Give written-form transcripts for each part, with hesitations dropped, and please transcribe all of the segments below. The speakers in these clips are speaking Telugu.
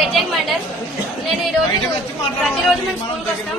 బెజ్జంగ్ మండల్. నేను ఈ రోజు ప్రతిరోజు మేము స్కూల్కి వస్తాం.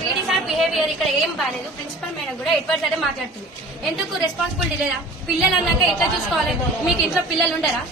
పీడీ సార్ బిహేవియర్ ఇక్కడ ఏం బాగాలేదు. ప్రిన్సిపల్ మేడం కూడా ఎడ్వర్డ్ సరే మాట్లాడుతుంది. ఎందుకు రెస్పాన్సిబిలిటీ లేదా? పిల్లలు అన్నాక ఎట్లా చూసుకోవాలి? మీకు ఇంట్లో పిల్లలు ఉండరా?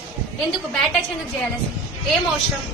ఎందుకు బ్యాడ్ టచ్ ఎందుకు చేయాలి? అసలు ఏం అవసరం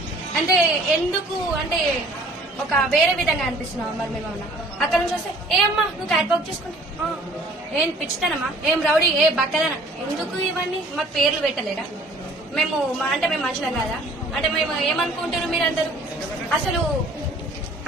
అంటే ఎందుకు అంటే ఒక వేరే విధంగా అనిపిస్తున్నావు. మరి మేము అక్కడ నుంచి వస్తే ఏమ్మా నువ్వు క్యాట్ వాక్ చేసుకుంటా ఏం పిచ్చితనమ్మా, ఏం రౌడీ, ఏ బక్కదనా, ఎందుకు ఇవన్నీ? మాకు పేర్లు పెట్టలేరా? మేము అంటే మేము మనుషులం కదా అంటే మేము ఏమనుకుంటున్నారు మీరందరూ? అసలు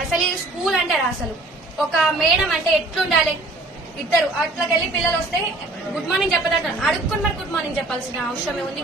అసలు ఇది స్కూల్ అంటారా? అసలు ఒక మేడం అంటే ఎట్లుండాలి? ఇద్దరు అట్లకెళ్ళి పిల్లలు వస్తే గుడ్ మార్నింగ్ చెప్పదంటారు. అడుక్కొని మరి గుడ్ మార్నింగ్ చెప్పాల్సిన అవసరమే ఉంది.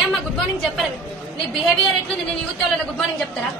ఏమ్మా గుడ్ మార్నింగ్ చెప్పరు? నీ బిహేవియర్ ఎట్లుంది? నేను యూత్ వాళ్ళ గుడ్ మార్నింగ్ చెప్తారా?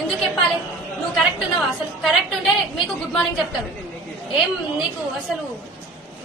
ఎందుకు చెప్పాలి? నువ్వు కరెక్ట్ ఉన్నావా? అసలు కరెక్ట్ ఉంటే మీకు గుడ్ మార్నింగ్ చెప్తారు. ఏం నీకు అసలు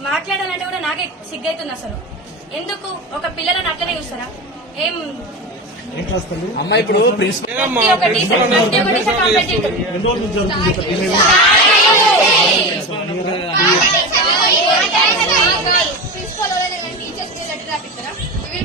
మాట్లాడాలంటే కూడా నాకే సిగ్గైతుంది. అసలు ఎందుకు ఒక పిల్లలను అట్లనే చూస్తారా? ఏం అమ్మా ఇప్పుడు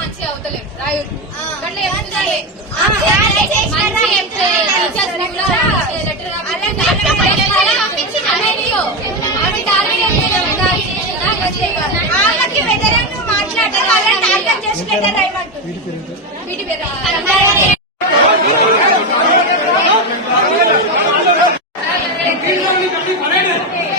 మంచిగా అవుతలేదు రాయుడు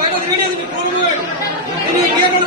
బయట తిరిగేది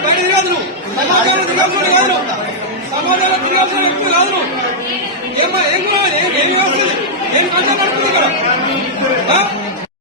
బయట తిరగదు. సమాజంలో తిరగాల్సిన కాదు, సమాజంలో తిరగాల్సిన వ్యక్తులు కాదు. ఏం వ్యవస్థ ఏం కల్చర్ నడుస్తుంది ఇక్కడ?